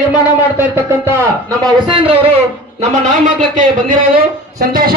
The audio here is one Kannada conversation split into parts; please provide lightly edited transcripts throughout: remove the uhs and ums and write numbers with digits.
ನಿರ್ಮಾಣ ಮಾಡ್ತಾ ಇರ್ತಕ್ಕಂತ ನಮ್ಮ ಹುಸೇನ್ ರವರು ನಮ್ಮ ನಾಮಕಕ್ಕೆ ಬಂದಿರೋದು ಸಂತೋಷ.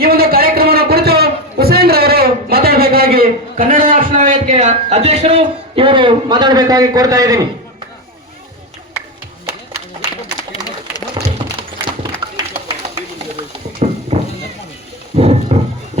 ಈ ಒಂದು ಕಾರ್ಯಕ್ರಮದ ಕುರಿತು ಹುಸೇನ್ ರವರು ಮಾತಾಡಬೇಕಾಗಿ ಕನ್ನಡ ರಾಷ್ಟ್ರ ವೇದಿಕೆಯ ಅಧ್ಯಕ್ಷರು ಇವರು ಮಾತಾಡಬೇಕಾಗಿ ಕೋರ್ತಾ ಇದ್ದೀವಿ.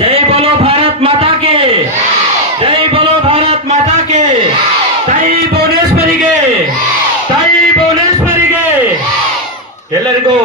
जय बोलो भारत माता के, जय बोलो भारत माता के, ताई ಭುವನೇಶ್ವರಿಗೆ, ತಾಯಿ ಭುವನೇಶ್ವರಿಗೆ ಎಲ್ಲರಿಗೂ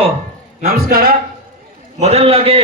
ನಮಸ್ಕಾರ. ಮೊದಲಾಗಿ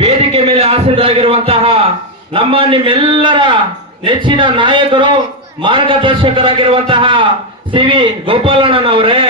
ವೇದಿಕೆ ಮೇಲೆ ಆಸೀನರಾಗಿರುವಂತಹ ನಿಮ್ಮೆಲ್ಲರ ನೆಚ್ಚಿನ ನಾಯಕರು, ಮಾರ್ಗದರ್ಶಕರಾಗಿರುವಂತಹ ಸಿ.ವಿ. ಗೋಪಾಲಣ್ಣನವರೇ,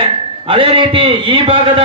ಅದೇ ರೀತಿ ಈ ಭಾಗದ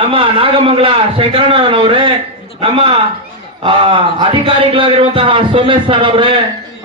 ನಮ್ಮ ನಾಗಮಂಗಲ ಶಂಕರಣ್ಣನವರೇ, ನಮ್ಮ ಅಧಿಕಾರಿಗಳಾಗಿರುವಂತಹ ಸೋಮೇಶ್ ಸರ್ ಅವರೇ,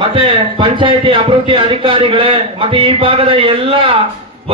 ಮತ್ತೆ ಪಂಚಾಯಿತಿ ಅಭಿವೃದ್ಧಿ ಅಧಿಕಾರಿಗಳೇ, ಮತ್ತೆ ಈ ಭಾಗದ ಎಲ್ಲ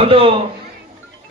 ಒಂದು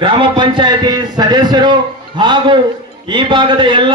ಗ್ರಾಮ ಪಂಚಾಯಿತಿ ಸದಸ್ಯರು ಹಾಗೂ ಈ ಭಾಗದ ಎಲ್ಲ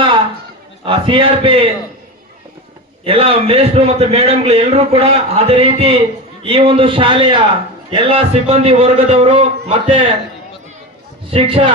CRP ಎಲ್ಲ ಮೇಸ್ಟ್ರು ಮತ್ತು ಮೇಡಮ್ಗಳು ಎಲ್ಲರೂ ಕೂಡ, ಅದೇ ರೀತಿ ಈ ಒಂದು ಶಾಲೆಯ ಎಲ್ಲ ಸಿಬ್ಬಂದಿ ವರ್ಗದವರು ಮತ್ತೆ ಶಿಕ್ಷಣ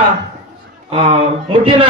ಮುದ್ದಿನ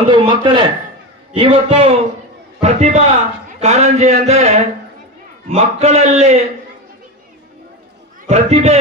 ಒಂದು ಮಕ್ಕಳೇ, ಇವತ್ತು ಪ್ರತಿಭಾ ಕಾರಂಜಿ ಅಂದ್ರೆ ಮಕ್ಕಳಲ್ಲಿ ಪ್ರತಿಭೆ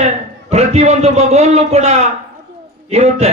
ಪ್ರತಿಯೊಂದು ಮಗುವಲ್ಲೂ ಕೂಡ ಇರುತ್ತೆ.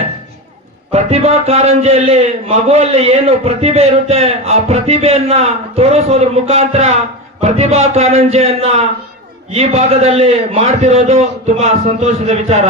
ಪ್ರತಿಭಾ ಕಾರಂಜಿಯಲ್ಲಿ ಮಗುವಲ್ಲಿ ಏನು ಪ್ರತಿಭೆ ಇರುತ್ತೆ ಆ ಪ್ರತಿಭೆಯನ್ನ ತೋರಿಸೋದ್ರ ಮುಖಾಂತರ ಪ್ರತಿಭಾ ಕಾರಂಜಿಯನ್ನ ಈ ಭಾಗದಲ್ಲಿ ಮಾಡ್ತಿರೋದು ತುಂಬಾ ಸಂತೋಷದ ವಿಚಾರ.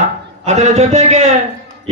ಅದರ ಜೊತೆಗೆ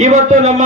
ಇವತ್ತು ನಮ್ಮ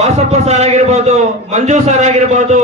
ವಾಸಪ್ಪ ಸರ್ ಆಗಿರ್ಬೋದು, ಮಂಜು ಸರ್ ಆಗಿರ್ಬೋದು,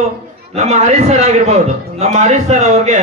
ನಮ್ಮ ಹರೀಶ್ ಸರ್ ಆಗಿರ್ಬೋದು. ನಮ್ಮ ಹರೀಶ್ ಸರ್ ಅವ್ರಿಗೆ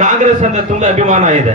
ಕಾಂಗ್ರೆಸ್ ಅಂತ ತುಂಬಾ ಅಭಿಮಾನ ಇದೆ,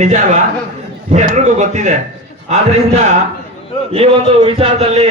ನಿಜ ಅಲ್ಲ, ಎಲ್ರಿಗೂ ಗೊತ್ತಿದೆ. ಆದ್ರಿಂದ ಈ ಒಂದು ವಿಚಾರದಲ್ಲಿ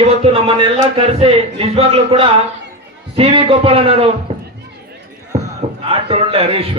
ಇವತ್ತು ನಮ್ಮನ್ನೆಲ್ಲ ಕರೆಸಿ ನಿಜವಾಗ್ಲೂ ಕೂಡ ಸಿ.ವಿ. ಗೋಪಾಲಣ್ಣನವರು ನಾಟ್ ಓನ್ಲಿ ಹರೀಶ್,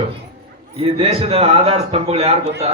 ಈ ದೇಶದ ಆಧಾರ ಸ್ತಂಭಗಳು ಯಾರು ಗೊತ್ತಾ?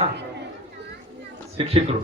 ಶಿಕ್ಷಕರು.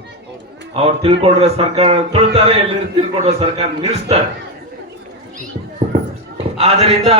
ಅವ್ರು ತಿಳ್ಕೊಂಡ್ರೆ ಸರ್ಕಾರ ತುಳ್ತಾರೆ, ಎಲ್ಲಿ ತಿಳ್ಕೊಂಡ್ರೆ ಸರ್ಕಾರ ನಿಲ್ಲಿಸ್ತಾರೆ. ಆದ್ದರಿಂದ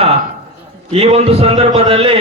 ಈ ಒಂದು ಸಂದರ್ಭದಲ್ಲಿ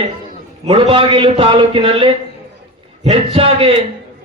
ಮುಳಬಾಗಿಲು ತಾಲೂಕಿನಲ್ಲಿ ಹೆಚ್ಚಾಗಿ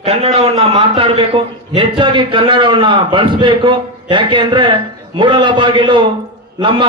ಕನ್ನಡವನ್ನ ಮಾತಾಡಬೇಕು, ಹೆಚ್ಚಾಗಿ ಕನ್ನಡವನ್ನ ಬಳಸಬೇಕು. ಯಾಕೆಂದ್ರೆ ಮೂಡಲಬಾಗಿಲು ನಮ್ಮ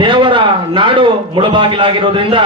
ದೇವರ ನಾಡು ಮುಳಬಾಗಿಲಾಗಿರೋದ್ರಿಂದ,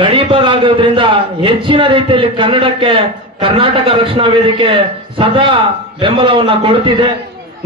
ಗಡಿಪಾಗಿರೋದ್ರಿಂದ ಹೆಚ್ಚಿನ ರೀತಿಯಲ್ಲಿ ಕನ್ನಡಕ್ಕೆ ಕರ್ನಾಟಕ ರಕ್ಷಣಾ ವೇದಿಕೆ ಸದಾ ಬೆಂಬಲವನ್ನ ಕೊಡುತ್ತಿದೆ.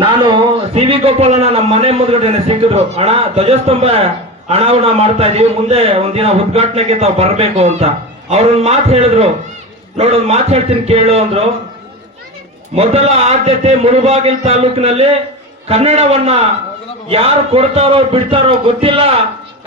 ನಾನು ಸಿ.ವಿ. ಗೋಪಾಲಣ್ಣ ನಮ್ಮ ಮನೆ ಮುಂದ್ಗಡೆ ಸಿಕ್ಕಿದ್ರು, ಅಣ್ಣ ಧ್ವಜಸ್ತಂಭ ಹಣವನ್ನ ಮಾಡ್ತಾ ಇದೀವಿ, ಮುಂದೆ ಒಂದಿನ ಉದ್ಘಾಟನೆಗೆ ತಾವು ಬರಬೇಕು ಅಂತ. ಅವ್ರೊಂದು ಮಾತು ಹೇಳಿದ್ರು, ನೋಡೊಂದು ಮಾತು ಹೇಳ್ತೀನಿ ಕೇಳು ಅಂದ್ರು. ಮೊದಲ ಆದ್ಯತೆ ಮುಳಬಾಗಿಲು ತಾಲೂಕಿನಲ್ಲಿ ಕನ್ನಡವನ್ನ ಯಾರು ಕೊಡ್ತಾರೋ ಬಿಡ್ತಾರೋ ಗೊತ್ತಿಲ್ಲ,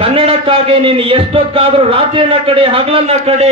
ಕನ್ನಡಕ್ಕಾಗಿ ನೀನು ಎಷ್ಟೊತ್ತಾದ್ರೂ ರಾತ್ರಿನ ಕಡೆ ಹಗಲನ್ನ ಕಡೆ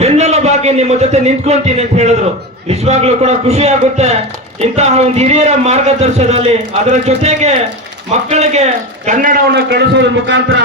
ಬೆನ್ನೆಲುಬಾಗಿ ನಿಮ್ಮ ಜೊತೆ ನಿಂತ್ಕೊಂತೀನಿ ಅಂತ ಹೇಳಿದ್ರು. ನಿಜವಾಗ್ಲೂ ಕೂಡ ಖುಷಿ ಆಗುತ್ತೆ ಇಂತಹ ಒಂದು ಹಿರಿಯರ ಮಾರ್ಗದರ್ಶನದಲ್ಲಿ. ಅದರ ಜೊತೆಗೆ ಮಕ್ಕಳಿಗೆ ಕನ್ನಡವನ್ನು ಕಲಿಸೋದ್ರ ಮುಖಾಂತರ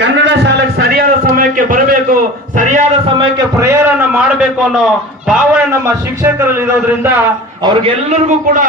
ಕನ್ನಡ ಶಾಲೆಗೆ ಸರಿಯಾದ ಸಮಯಕ್ಕೆ ಬರಬೇಕು, ಸರಿಯಾದ ಸಮಯಕ್ಕೆ ಪ್ರೇರಣೆ ಮಾಡಬೇಕು ಅನ್ನೋ ಭಾವನೆ ನಮ್ಮ ಶಿಕ್ಷಕರಲ್ಲಿ ಇರೋದ್ರಿಂದ ಅವ್ರಿಗೆಲ್ಲರಿಗೂ ಕೂಡ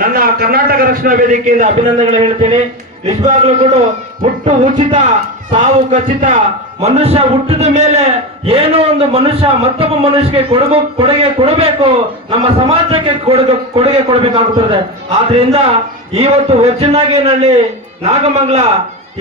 ನನ್ನ ಕರ್ನಾಟಕ ರಕ್ಷಣಾ ವೇದಿಕೆಯಿಂದ ಅಭಿನಂದನೆಗಳು ಹೇಳ್ತೀನಿ. ನಿಜವಾಗ್ಲೂ ಕೂಡ ಹುಟ್ಟು ಉಚಿತ, ಸಾವು ಖಚಿತ. ಮನುಷ್ಯ ಹುಟ್ಟಿದ ಮೇಲೆ ಏನೋ ಒಂದು ಮನುಷ್ಯ ಮತ್ತೊಬ್ಬ ಮನುಷ್ಯಗೆ ಕೊಡುಗೆ ಕೊಡಬೇಕು, ನಮ್ಮ ಸಮಾಜಕ್ಕೆ ಕೊಡುಗೆ ಕೊಡಬೇಕಾಗುತ್ತದೆ. ಆದ್ರಿಂದ ಇವತ್ತು ಒರ್ಜಿನಾಗಿನಲ್ಲಿ ನಾಗಮಂಗಲ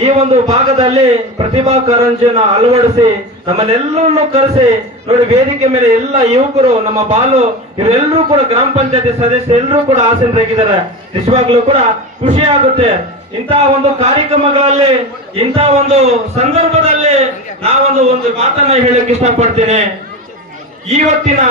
ಈ ಒಂದು ಭಾಗದಲ್ಲಿ ಪ್ರತಿಭಾ ಕಾರಂಜಿಯನ್ನ ಅಳವಡಿಸಿ ನಮ್ಮನ್ನೆಲ್ಲರನ್ನು ಕರೆಸಿ ನೋಡಿ, ವೇದಿಕೆ ಮೇಲೆ ಎಲ್ಲ ಯುವಕರು, ನಮ್ಮ ಬಾಲು ಇವರೆಲ್ಲರೂ ಕೂಡ ಗ್ರಾಮ ಪಂಚಾಯತಿ ಸದಸ್ಯರು ಎಲ್ಲರೂ ಕೂಡ ಆಸೀನರಾಗಿದ್ದಾರೆ. ನಿಜವಾಗ್ಲೂ ಕೂಡ ಖುಷಿ ಆಗುತ್ತೆ. ಇಂತಹ ಒಂದು ಕಾರ್ಯಕ್ರಮಗಳಲ್ಲಿ, ಇಂತಹ ಒಂದು ಸಂದರ್ಭದಲ್ಲಿ ನಾವೊಂದು ಮಾತನ್ನ ಹೇಳಕ್ ಇಷ್ಟಪಡ್ತೀನಿ. ಇವತ್ತಿನ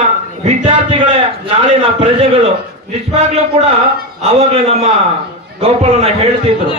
ವಿದ್ಯಾರ್ಥಿಗಳೇ ನಾಳಿನ ಪ್ರಜೆಗಳು. ನಿಜವಾಗ್ಲೂ ಕೂಡ ಅವಾಗಲೇ ನಮ್ಮ ಗೋಪಾಲಣ್ಣ ಹೇಳ್ತಿದ್ರು,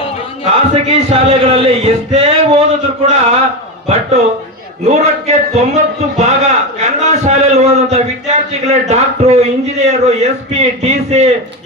ಖಾಸಗಿ ಶಾಲೆಗಳಲ್ಲಿ ಎಷ್ಟೇ ಓದಿದ್ರು ಕೂಡ ಬಟ್ 100ಕ್ಕೆ 90 ಭಾಗ ಕನ್ನಡ ಶಾಲೆಯಲ್ಲಿ ಓದಂತ ವಿದ್ಯಾರ್ಥಿಗಳೇ ಡಾಕ್ಟ್ರು, ಇಂಜಿನಿಯರು, SP, DC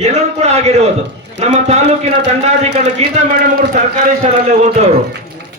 ಎಲ್ಲರೂ ಕೂಡ ಆಗಿರೋದು. ನಮ್ಮ ತಾಲೂಕಿನ ದಂಡಾಧಿಕಾರಿ ಗೀತಾ ಮೇಡಮ್ ಅವರು ಸರ್ಕಾರಿ ಶಾಲೆಯಲ್ಲಿ ಓದೋರು.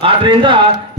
ಆದ್ರಿಂದ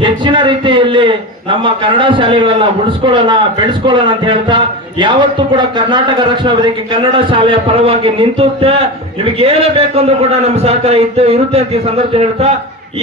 ಹೆಚ್ಚಿನ ರೀತಿಯಲ್ಲಿ ನಮ್ಮ ಕನ್ನಡ ಶಾಲೆಗಳನ್ನ ಉಳಿಸ್ಕೊಳ್ಳೋಣ, ಬೆಳೆಸ್ಕೊಳ್ಳೋಣ ಅಂತ ಹೇಳ್ತಾ, ಯಾವತ್ತೂ ಕೂಡ ಕರ್ನಾಟಕ ರಕ್ಷಣಾ ವೇದಿಕೆ ಕನ್ನಡ ಶಾಲೆಯ ಪರವಾಗಿ ನಿಂತುತ್ತೆ. ನಿಮಗೇನು ಬೇಕಂದ್ರೂ ಕೂಡ ನಮ್ಮ ಸಹಕಾರ ಇರುತ್ತೆ ಅಂತ ಈ ಸಂದರ್ಭ ಹೇಳ್ತಾ,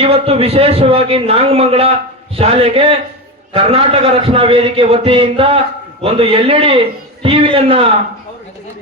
ಇವತ್ತು ವಿಶೇಷವಾಗಿ ನಾಗಮಂಗಲ ಶಾಲೆಗೆ ಕರ್ನಾಟಕ ರಕ್ಷಣಾ ವೇದಿಕೆ ವತಿಯಿಂದ ಒಂದು LED ಟಿವಿಯನ್ನ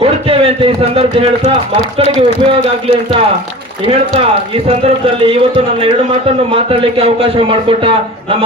ಕೊಡ್ತೇವೆ ಅಂತ ಈ ಸಂದರ್ಭ ಹೇಳ್ತಾ, ಮಕ್ಕಳಿಗೆ ಉಪಯೋಗ ಆಗ್ಲಿ ಅಂತ ಹೇಳ್ತಾ ಈ ಸಂದರ್ಭದಲ್ಲಿ ಇವತ್ತು ನನ್ನ 2 ಮಾತನ್ನು ಮಾತಾಡ್ಲಿಕ್ಕೆ ಅವಕಾಶ ಮಾಡಿಕೊಟ್ಟ ನಮ್ಮ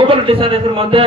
ಓಬಲ್ ಡಿಸಾರ್ ಹೆಸರು ಮತ್ತೆ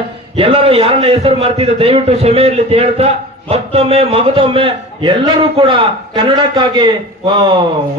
ಎಲ್ಲರೂ ಯಾರನ್ನ ಹೆಸರು ಮಾಡ್ತಿದ್ದೆ ದಯವಿಟ್ಟು ಕ್ಷಮೆ ಇರಲಿ ಅಂತ ಹೇಳ್ತಾ ಮತ್ತೊಮ್ಮೆ ಮಗದೊಮ್ಮೆ ಎಲ್ಲರೂ ಕೂಡ ಕನ್ನಡಕ್ಕಾಗಿ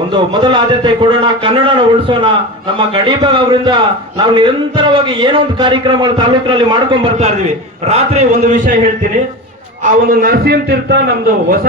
ಒಂದು ಮೊದಲ ಆದ್ಯತೆ ಕೊಡೋಣ, ಕನ್ನಡನ ಉಳಿಸೋಣ. ನಮ್ಮ ಗಡಿಭಾಗ ಅವರಿಂದ ನಾವು ನಿರಂತರವಾಗಿ ಏನೋ ಒಂದು ಕಾರ್ಯಕ್ರಮಗಳು ತಾಲೂಕಿನಲ್ಲಿ ಮಾಡ್ಕೊಂಡ್ ಬರ್ತಾ ಇದೀವಿ. ರಾತ್ರಿ ಒಂದು ವಿಷಯ ಹೇಳ್ತೀನಿ, ಆ ಒಂದು ನರಸಿಂಹ ತೀರ್ಥ ನಮ್ದು ಹೊಸ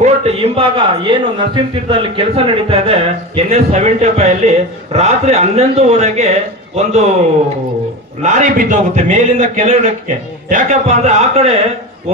ಕೋರ್ಟ್ ಹಿಂಭಾಗ ಏನು ನರಸಿಂಹ ತೀರ್ಥದಲ್ಲಿ ಕೆಲಸ ನಡೀತಾ ಇದೆ NS-75 ಅಲ್ಲಿ ರಾತ್ರಿ 11:30 ಒಂದು ಲಾರಿ ಬಿದ್ದೋಗುತ್ತೆ ಮೇಲಿಂದ ಕೆಳಗಡೆ. ಯಾಕಪ್ಪ ಅಂದ್ರೆ ಆ ಕಡೆ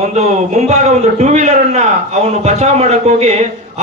ಒಂದು ಮುಂಭಾಗ ಒಂದು 2 ವೀಲರ್ ಅನ್ನ ಅವನು ಬಚಾವ್ ಮಾಡಕ್ ಹೋಗಿ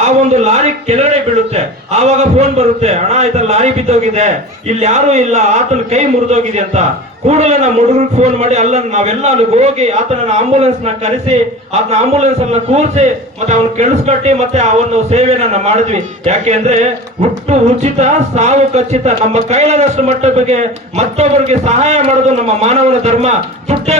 ಆ ಒಂದು ಲಾರಿ ಕೆಳಗಡೆ ಬೀಳುತ್ತೆ. ಆವಾಗ ಫೋನ್ ಬರುತ್ತೆ, ಅಣ್ಣ ಆಯ್ತಾ ಲಾರಿ ಬಿದ್ದೋಗಿದೆ, ಇಲ್ಲಿ ಯಾರು ಇಲ್ಲ, ಆತನ ಕೈ ಮುರಿದೋಗಿದೆ ಅಂತ. ಕೂಡಲೇ ನಮ್ಮ ಹುಡುಗರಿಗೆ ಫೋನ್ ಮಾಡಿ ನಾವೆಲ್ಲ ಅಲ್ಲಿಗೆ ಹೋಗಿ ಆತನ ಆಂಬುಲೆನ್ಸ್ ನ ಕರೆಸಿ ಆತನ ಆಂಬುಲೆನ್ಸ್ ಅನ್ನ ಕೂರಿಸಿ ಮತ್ತೆ ಅವನು ಕೆಳಿಸ್ಕಟ್ಟಿ ಮತ್ತೆ ಅವನು ಸೇವೆಯನ್ನ ಮಾಡಿದ್ವಿ. ಯಾಕೆಂದ್ರೆ ಹುಟ್ಟು ಉಚಿತ ಸಾವು ಖಚಿತ. ನಮ್ಮ ಕೈಲಾದಷ್ಟು ಮಟ್ಟ ಬಗ್ಗೆ ಮತ್ತೊಬ್ಬರಿಗೆ ಸಹಾಯ ಮಾಡೋದು ನಮ್ಮ ಮಾನವನ ಧರ್ಮ. ದುಡ್ಡೇ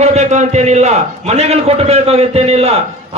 ಕೊಡ್ಬೇಕಂತೇನಿಲ್ಲ, ಮನೆಗಳು ಕೊಟ್ಟಬೇಕಾಗತ್ತೇನಿಲ್ಲ,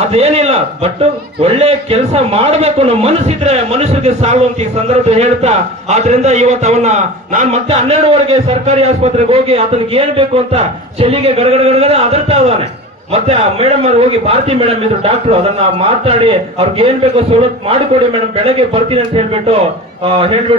ಅದೇನಿಲ್ಲ, ಬಟ್ ಒಳ್ಳೆ ಕೆಲಸ ಮಾಡಬೇಕು ನಮ್ಮ ಮನಸ್ಸಿದ್ರೆ ಮನುಷ್ಯರಿಗೆ ಸಾಲು ಅಂತ ಈ ಸಂದರ್ಭ ಹೇಳ್ತಾ, ಆದ್ರಿಂದ ಇವತ್ತು ಅವನ್ನ ನಾನು ಮತ್ತೆ 12:30 ಸರ್ಕಾರಿ ಆಸ್ಪತ್ರೆಗೆ ಹೋಗಿ ಆತನಿಗೆ ಏನ್ ಬೇಕು ಅಂತ ಚೆಲ್ಲಿಗೆ ಗಡಗಡ ಅದರ್ತಾ ಇದ್ದಾನೆ. ಮತ್ತೆ ಆ ಮೇಡಮ್ ಅವ್ರು ಹೋಗಿ ಭಾರತಿ ಮೇಡಮ್ ಇದ್ರು ಡಾಕ್ಟರ್, ಅದನ್ನ ಮಾತಾಡಿ ಅವ್ರಿಗೆ ಏನ್ ಬೇಕೋ ಸವಲತ್ತು ಮಾಡಿಕೊಡಿ ಮೇಡಮ್, ಬೆಳಗ್ಗೆ ಬರ್ತೀನಿ ಅಂತ ಹೇಳ್ಬಿಟ್ಟು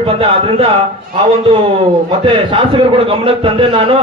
ಬಂದೆ. ಆದ್ರಿಂದ ಆ ಒಂದು ಮತ್ತೆ ಶಾಸಕರು ಕೂಡ ಗಮನಕ್ಕೆ ತಂದೆ. ನಾನು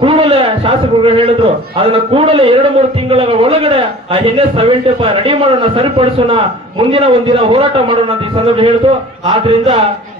ಕೂಡಲೇ ಶಾಸಕರು ಹೇಳಿದ್ರು ಅದನ್ನ ಕೂಡಲೇ 2-3 ತಿಂಗಳ ಒಳಗಡೆ ಆ NS-75 ರೆಡಿ ಮಾಡೋಣ, ಸರಿಪಡಿಸೋಣ, ಮುಂದಿನ ಒಂದಿನ ಹೋರಾಟ ಮಾಡೋಣ ಅಂತ ಈ ಸಂದರ್ಭ ಹೇಳಿದ್ರು. ಆದ್ರಿಂದ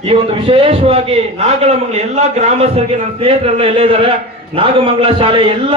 ಈ ಒಂದು ವಿಶೇಷವಾಗಿ ನಾಗಲಮಂಗಲ ಎಲ್ಲಾ ಗ್ರಾಮಸ್ಥರಿಗೆ ನನ್ನ ಸ್ನೇಹಿತರೆಲ್ಲ ಎಲ್ಲೇ ಇದ್ದಾರೆ, ನಾಗಮಂಗಲ ಶಾಲೆ ಎಲ್ಲ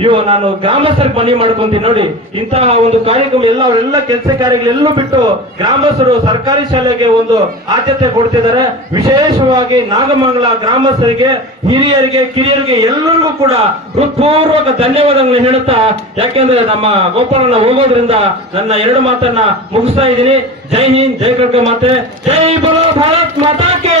ನಾನು ಗ್ರಾಮಸ್ಥರಿಗೆ ಮನವಿ ಮಾಡ್ಕೊಂತೀನಿ. ನೋಡಿ, ಇಂತಹ ಒಂದು ಕಾರ್ಯಕ್ರಮ ಎಲ್ಲ ಅವರೆಲ್ಲ ಕೆಲಸ ಕಾರ್ಯಗಳೆಲ್ಲೂ ಬಿಟ್ಟು ಗ್ರಾಮಸ್ಥರು ಸರ್ಕಾರಿ ಶಾಲೆಗೆ ಒಂದು ಆದ್ಯತೆ ಕೊಡ್ತಿದ್ದಾರೆ. ವಿಶೇಷವಾಗಿ ನಾಗಮಂಗಲ ಗ್ರಾಮಸ್ಥರಿಗೆ, ಹಿರಿಯರಿಗೆ, ಕಿರಿಯರಿಗೆ ಎಲ್ಲರಿಗೂ ಕೂಡ ಹೃತ್ಪೂರ್ವಕ ಧನ್ಯವಾದಗಳನ್ನು ಹೇಳುತ್ತಾ, ಯಾಕೆಂದ್ರೆ ನಮ್ಮ ಗೋಪಾಲನ ಹೋಗೋದ್ರಿಂದ ನನ್ನ 2 ಮಾತನ್ನ ಮುಗಿಸ್ತಾ ಇದ್ದೀನಿ. ಜೈ ಹಿಂದ್, ಜೈ ಕರ್ಕ ಮಾತೆ, ಜೈ ಬೋಲೋ ಭಾರತ್ ಮಾತಾ ಕೇ.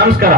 ನಮಸ್ಕಾರ.